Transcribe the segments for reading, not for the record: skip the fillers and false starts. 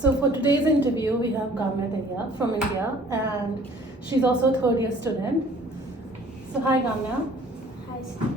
So for today's interview, we have Gamya Daya from India, and she's also a third-year student. So hi, Gamya. Hi, Sana.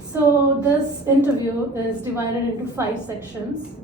So this interview is divided into 5 sections,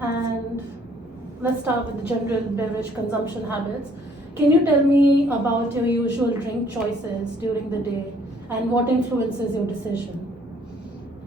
and let's start with the general beverage consumption habits. Can you tell me about your usual drink choices during the day, and what influences your decision?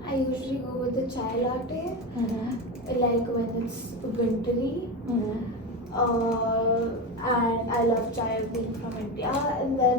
I usually go with the chai latte, like when it's wintry. And I love chai being from India. And then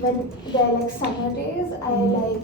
when they're like summer days, I like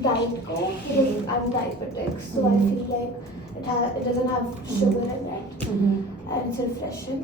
Diet Coke because I'm diabetic, so I feel like it doesn't have sugar in it, and it's refreshing.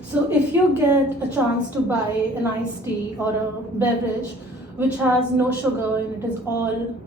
So if you get a chance to buy an iced tea or a beverage which has no sugar and it is all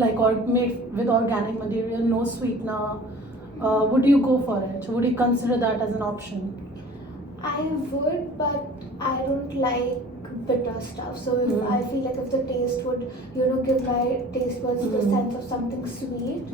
or made with organic material, no sweetener, would you go for it? Would you consider that as an option? I would, but I don't like bitter stuff. So if I feel like if the taste would, give my taste buds the sense of something sweet,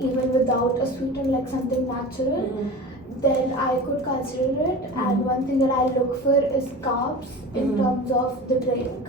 even without a sweetener, like something natural, then I could consider it. And one thing that I look for is carbs in terms of the drink.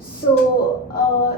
So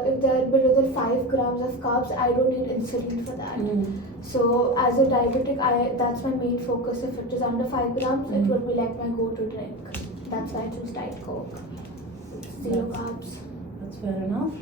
if they're below than 5 grams of carbs, I don't need insulin for that. So as a diabetic, that's my main focus. If it is under 5 grams, it would be like my go-to drink. That's why I choose Diet Coke. Zero carbs. That's fair enough.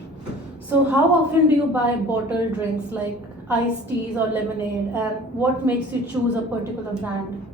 So how often do you buy bottled drinks like iced teas or lemonade, and what makes you choose a particular brand?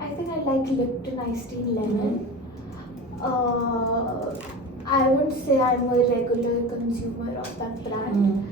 I think I like Lipton iced tea lemon. I would say I'm a regular consumer of that brand.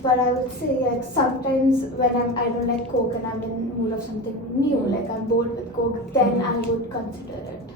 But I would say like sometimes when I don't like Coke and I'm in the mood of something new, like I'm bored with Coke, then I would consider it.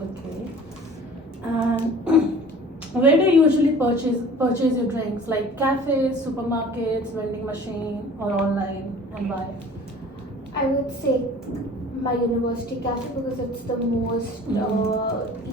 Okay. And where do you usually purchase your drinks? Like cafes, supermarkets, vending machine, or online, and why? I would say my university cafe because it's the most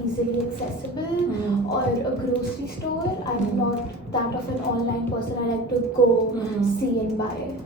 easily accessible, or a grocery store. I'm not that of an online person. I like to go see and buy.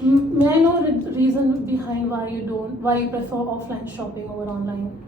May I know the reason behind why you prefer offline shopping over online?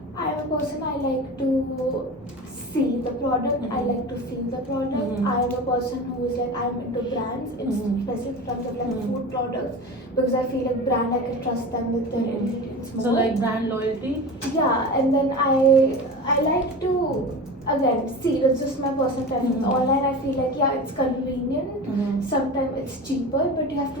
I'm a person, I like to see the product, I like to feel the product. I'm a person who is like, I'm into brands, especially in terms of like food products, because I feel like brand, I can trust them with their ingredients more. So like brand loyalty? Yeah, and then I like to, again, see, it's just my personal preference. Online, I feel like, yeah, it's convenient. Sometimes it's cheaper, but you have to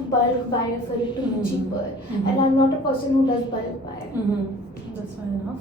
bulk buy for it to be cheaper. And I'm not a person who does bulk buy. That's fair enough.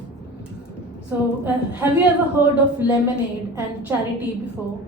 So, have you ever heard of Lemonade and Charity before?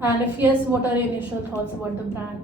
And if yes, what are your initial thoughts about the brand?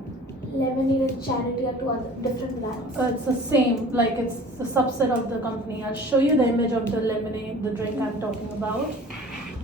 Lemonade and Charity are two other different brands. It's the same, like it's a subset of the company. I'll show you the image of the lemonade, the drink I'm talking about.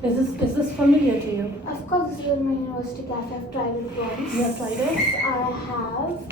Is this familiar to you? Of course, this is my university cafe. I've tried it once. You have tried it? I have.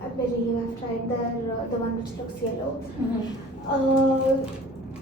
I believe I've tried the one which looks yellow.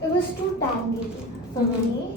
It was too tangy for me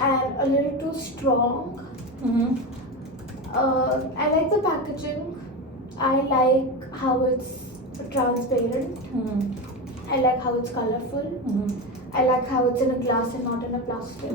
and a little too strong. I like the packaging. I like how it's transparent. I like how it's colorful. I like how it's in a glass and not in a plastic.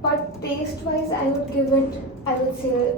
But taste-wise, I would give it, I would say,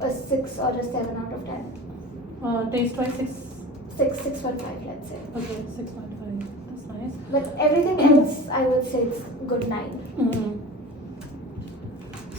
a 6 or a 7 out of 10. Taste-wise, 6.5, let's say. Okay, 6.5. That's nice. But everything else, I would say it's good 9.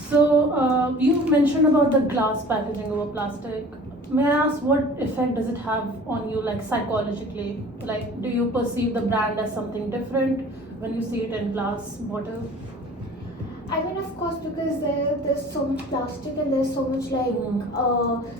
So, you mentioned about the glass packaging over plastic. May I ask what effect does it have on you, like psychologically? Like, do you perceive the brand as something different when you see it in glass bottle? I mean, of course, because there's so much plastic and there's so much like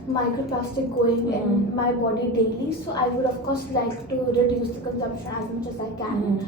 microplastic going in my body daily. So I would of course like to reduce the consumption as much as I can,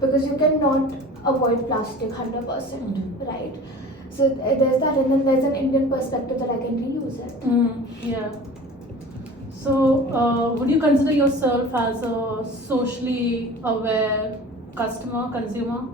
because you cannot avoid plastic 100%, right? So there's that, and then there's an Indian perspective that I can reuse it. Yeah. So, would you consider yourself as a socially aware consumer?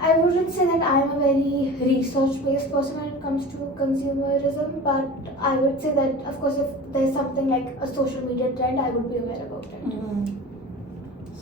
I wouldn't say that I'm a very research-based person when it it comes to consumerism, but I would say that, of course, if there's something like a social media trend, I would be aware about it.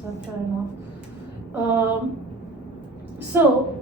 So fair enough. So,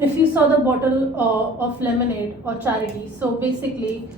if you saw the bottle of lemonade or charity, so basically,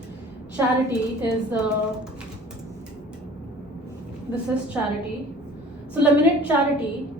charity is this is charity. So lemonade charity,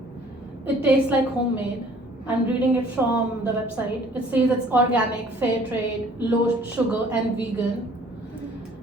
it tastes like homemade. I'm reading it from the website. It says it's organic, fair trade, low sugar, and vegan.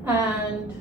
And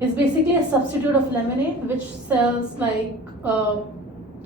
it's basically a substitute of lemonade, which sells like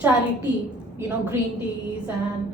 charity, green teas and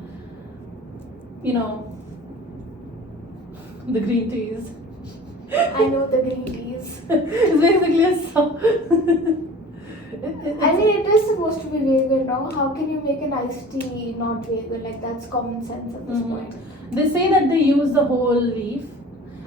the green teas. I know the green teas. It's basically a I mean, it is supposed to be vegan, no? How can you make an iced tea not vegan? Like, that's common sense at this point. They say that they use the whole leaf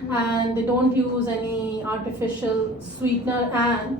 and they don't use any artificial sweetener, and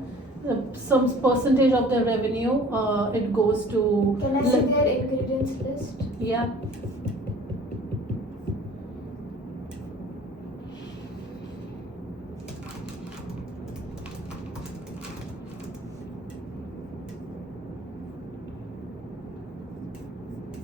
some percentage of their revenue it goes to. Can I see their ingredients list? Yeah.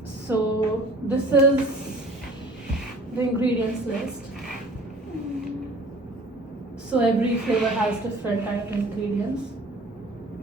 So this is the ingredients list. So every flavor has different kind of ingredients.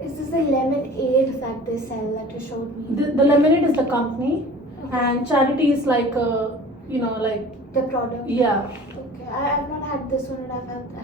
Is this the lemonade that they sell that you showed me? The lemonade is the company, and charity is like like the product. Yeah. Okay, I have not had this one, and I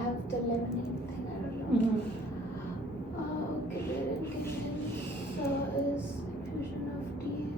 have the lemonade thing. I don't know. Okay, their ingredients is infusion of teas,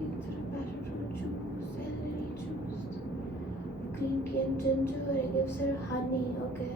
mixed with passion fruit juice, celery juice, green tea and ginger. It gives her honey. Okay.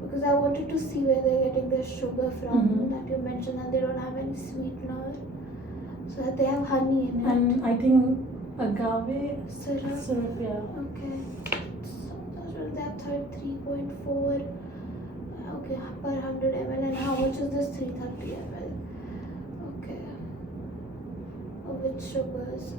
Because I wanted to see where they're getting their sugar from that you mentioned, that they don't have any sweetener, so that they have honey in it. And I think agave syrup. Yeah. Okay. So they have 3.4. Okay, per 100 ml. And how much is this 330 ml? Okay. With sugars.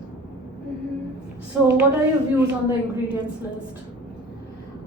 So what are your views on the ingredients list?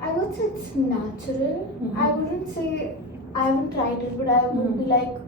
I would say it's natural. I wouldn't say, I haven't tried it, but I would be like,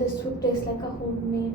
this would taste like a homemade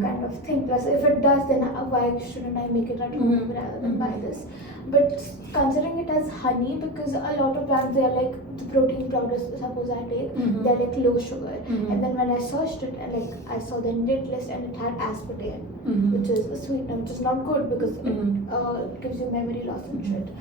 kind of thing. Plus, if it does, then why shouldn't I make it at home rather than buy this? But considering it as honey, because a lot of brands, they are like the protein powders, suppose I take, they're like low sugar. And then when I searched it, and like I saw the ingredient list, and it had aspartame, which is a sweetener, which is not good because it gives you memory loss and shit.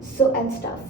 So, and stuff.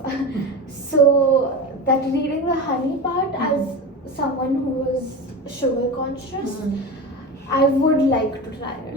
So, that reading the honey part, as someone who is sugar conscious, I would like to try it.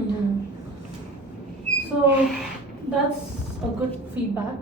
So that's a good feedback.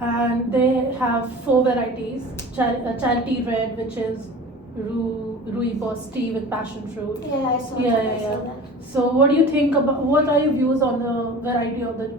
And they have 4 varieties. Charity Red, which is rooibos tea with passion fruit. Yeah, I saw that. So what do you think about, what are your views on the variety of the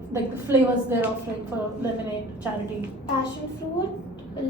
flavors they're offering for lemonade charity? Passion fruit,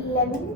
lemon.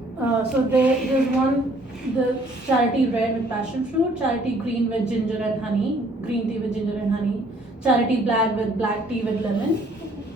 So there's one, the charity red with passion fruit, charity green with ginger and honey, green tea with ginger and honey, charity black with black tea with lemon,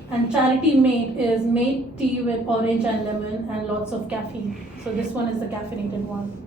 and charity mate is mate tea with orange and lemon and lots of caffeine. So this one is the caffeinated one.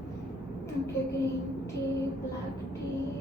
Okay, green tea, black tea.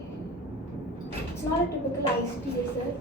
It's not a typical iced tea, is it?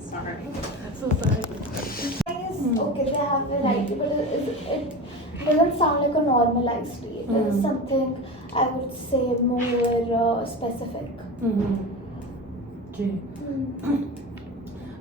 Sorry. I'm so sorry. Okay, they have variety, but it doesn't sound like a normal iced tea. It is something, I would say, more specific. Okay.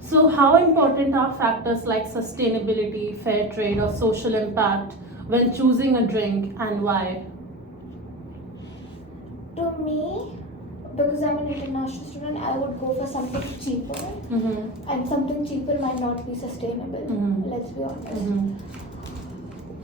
So how important are factors like sustainability, fair trade, or social impact when choosing a drink, and why? To me, because I'm an international student, I would go for something cheaper, and something cheaper might not be sustainable, let's be honest.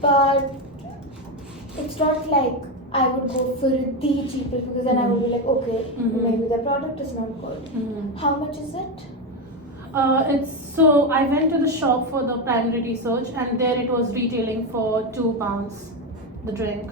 But it's not like I would go for the cheapest, because then I would be like, okay, maybe the product is not good. How much is it? So I went to the shop for the primary research, and there it was retailing for £2 the drink.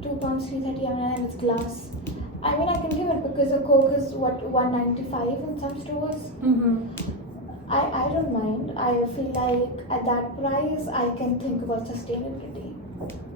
£2, 330 ml, and it's glass. I mean, I can give it because a Coke is what, 195 in some stores. I don't mind. I feel like at that price, I can think about sustainability.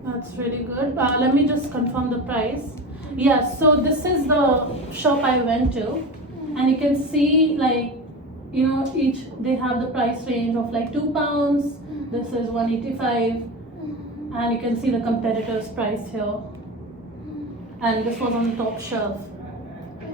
That's really good. Let me just confirm the price. Yeah, so this is the shop I went to, and you can see, like, you know, each they have the price range of like £2. This is 185, and you can see the competitor's price here. And this was on the top shelf. Yeah.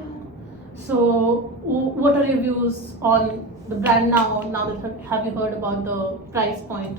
So, what are your views on the brand now? Now that have you heard about the price point?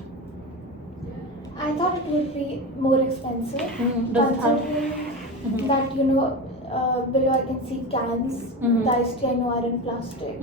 I thought it would be more expensive, Does it have? considering that below I can see cans. The iced tea I know are in plastic.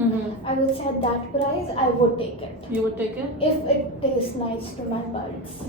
I would say at that price I would take it You would take it? if it tastes nice to my buds.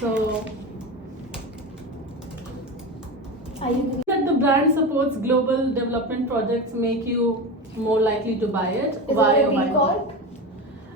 So, Are you? that the brand supports global development projects make you more likely to buy it. Is Why it a or why B not? Corp?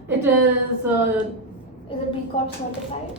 It is. Is it B Corp certified?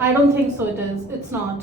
I don't think so. It is. It's not.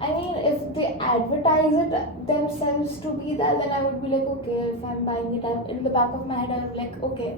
I mean, if they advertise it themselves to be that, then I would be like, okay, if I'm buying it, in the back of my head, I'm like, okay,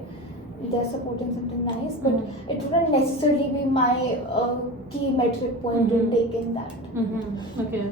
they're supporting something nice, but it wouldn't necessarily be my key metric point in taking that. Okay.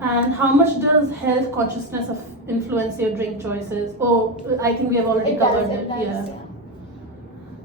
And how much does health consciousness influence your drink choices? Oh, I think we have already covered it. Yeah.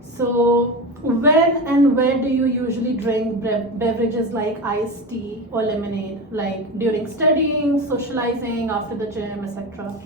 So, when and where do you usually drink beverages like iced tea or lemonade? Like during studying, socializing, after the gym, etc.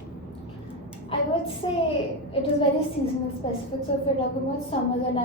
I would say it is very seasonal specific. So if we're talking about summers and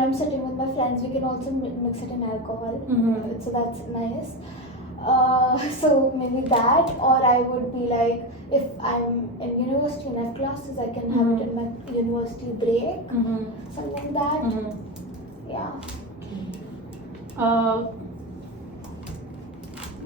I'm sitting with my friends, we can also mix it in alcohol. So that's nice. So maybe that, or I would be like, if I'm in university and I have classes, I can have it in my university break, something like that. Yeah.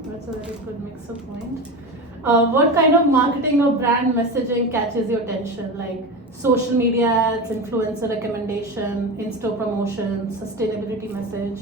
That's a very good mix-up point. What kind of marketing or brand messaging catches your attention? Like social media ads, influencer recommendation, in-store promotion, sustainability message?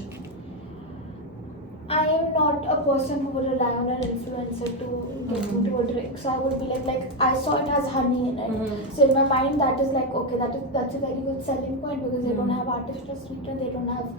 I am not a person who would rely on an influencer to get me to a drink. So I would be like I saw it has honey in it. So in my mind, that is like, okay, that's a very good selling point because they don't have artificial sweetener, they don't have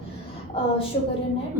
sugar in it.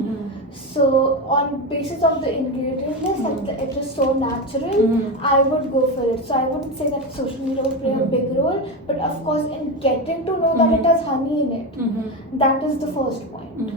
So on basis of the ingredient list, and it is so natural, I would go for it. So I wouldn't say that social media would play a big role, but of course in getting to know that it has honey in it, that is the first point.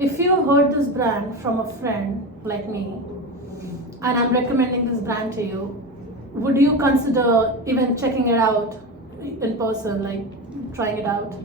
If you heard this brand from a friend like me, and I'm recommending this brand to you, would you consider even checking it out in person, like trying it out?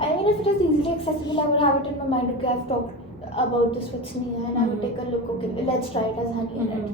I mean, if it is easily accessible, I would have it in my mind. Okay, I've talked about this with Sneha, and I would take a look. Okay, let's try it as honey in it.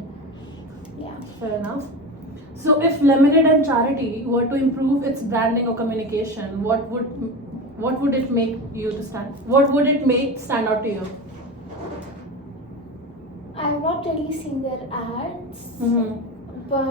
Yeah. Fair enough. So, if Lemonade and Charity were to improve its branding or communication, what would it make you to stand? What would it make stand out to you? I have not really seen their ads, but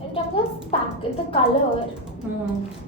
in terms of the color,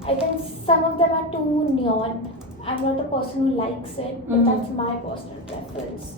I think some of them are too neon. I'm not a person who likes it, but that's my personal preference.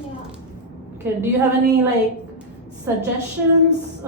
Yeah. Okay. Do you have any like suggestions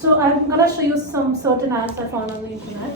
So I'm gonna show you some certain ads I found on the internet.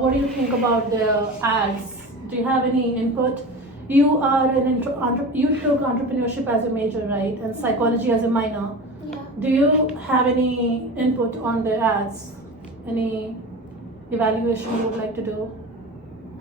What do you think about their ads? Do you have any input? You are you took entrepreneurship as your major, right, and psychology as a minor. Yeah. Do you have any input on their ads? Any evaluation you would like to do?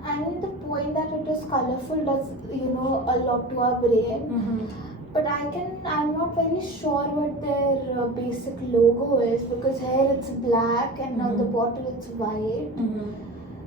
I mean, the point that it is colorful does, a lot to our brain. But I'm not very sure what their basic logo is, because here it's black and on the bottle it's white.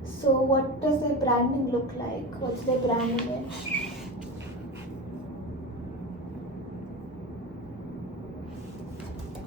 So what does their branding look like? What's their brand image?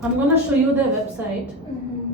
I'm gonna show you their website. Mm-hmm.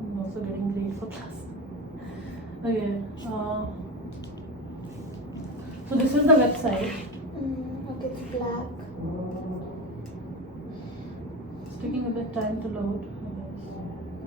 I'm also getting grade for class. Okay. So this is the website. Okay, it's black. It's taking a bit time to load.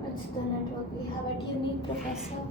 It's the network we have at uni, Professor.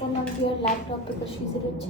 can onto your laptop because she's rich.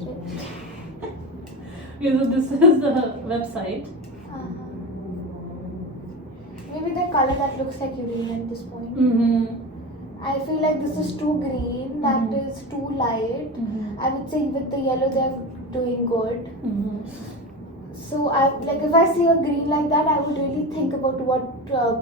Okay, so this is the website. Uh-huh. Maybe the color that looks like urine at this point. I feel like this is too green, that is too light. I would say with the yellow they're doing good. So if I see a green like that, I would really think about what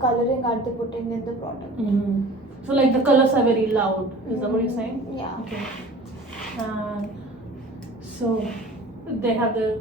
coloring are they putting in the product. So like the colors are very loud. Is that what you're saying? Yeah. Okay. So they have the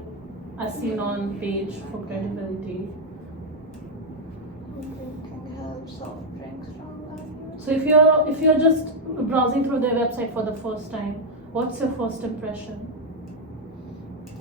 as seen on page for credibility. Drinking helps, soft drinks, strong values. So if you're just browsing through their website for the first time, what's your first impression?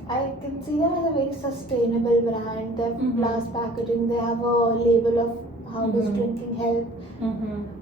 I can see them as a very sustainable brand. They have glass packaging. They have a label of how does drinking help.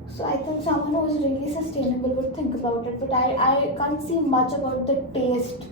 So I think someone who is really sustainable would think about it. But I can't see much about the taste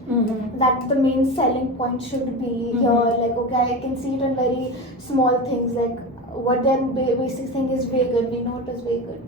that the main selling point should be here. Like, okay, I can see it in very small things. Like what their basic thing is vegan. We know it is vegan.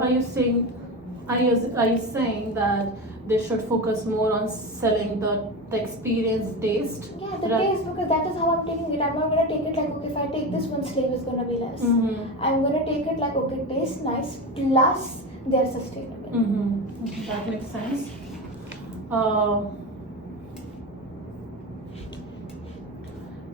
Are you saying that they should focus more on selling the experience taste? Yeah, the taste, because that is how I'm taking it. I'm not going to take it like, okay, if I take this, one slave is going to be less. I'm going to take it like, okay, tastes nice, plus they're sustainable. That makes sense.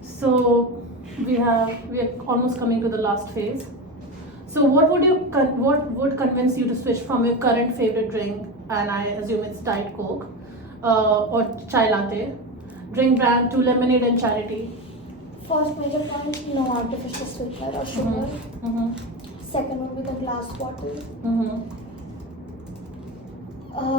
So we are almost coming to the last phase. So what would convince you to switch from your current favorite drink, and I assume it's Diet Coke or chai latte, drink brand to lemonade and charity? First major point, no artificial sweetener or sugar. Second would be the glass bottle.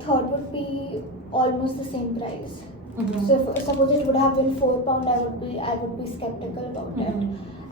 Third would be almost the same price. So if suppose it would have been £4, I would be skeptical about it,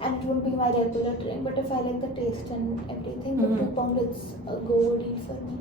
and it would be my regular drink. But if I like the taste and everything, the £2 it's a go deal for me.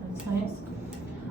That's nice.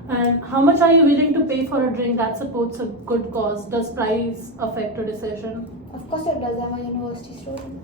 And how much are you willing to pay for a drink that supports a good cause? Does price affect your decision? Of course it does. I'm a university student.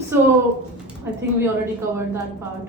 So I think we already covered that part.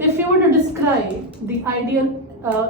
If you were to describe the ideal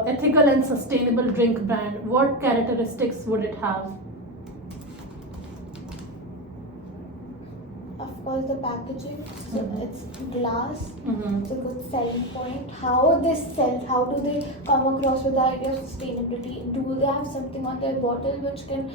ethical and sustainable drink brand, what characteristics would it have? Of course, the packaging. So it's glass. It's a good selling point. How they sell? How do they come across with the idea of sustainability? Do they have something on their bottle which can,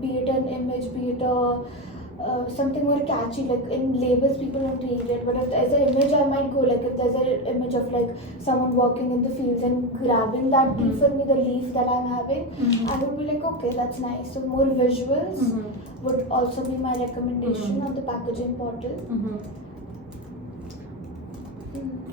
be it an image, be it a something more catchy? Like in labels, people don't read it. But if there's an image, I might go. Like if there's an image of like someone walking in the fields and grabbing that leaf for me, the leaf that I'm having, I would be like, okay, that's nice. So more visuals would also be my recommendation on the packaging bottle.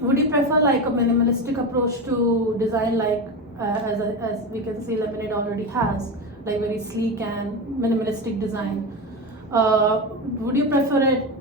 Would you prefer like a minimalistic approach to design, like as we can see Lemonade already has, like very sleek and minimalistic design? Would you prefer it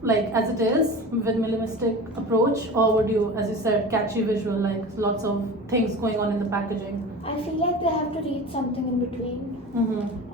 like as it is with minimalistic approach, or would you, as you said, catchy visual, like lots of things going on in the packaging? I feel like they have to read something in between.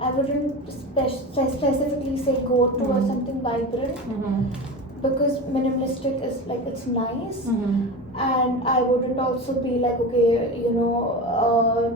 I wouldn't specifically say go to or something vibrant, because minimalistic is like, it's nice, and I wouldn't also be like, okay,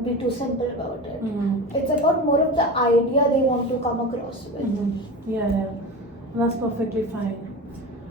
be too simple about it. It's about more of the idea they want to come across with. Yeah, that's perfectly fine.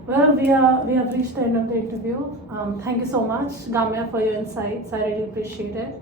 Well, we have reached the end of the interview. Thank you so much, Gamya, for your insights. I really appreciate it.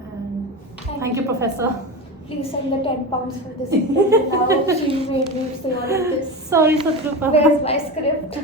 And thank you, Professor. Please send the £10 for this interview. Now she made me say all of this. Sorry, Satrupa. Where's my script?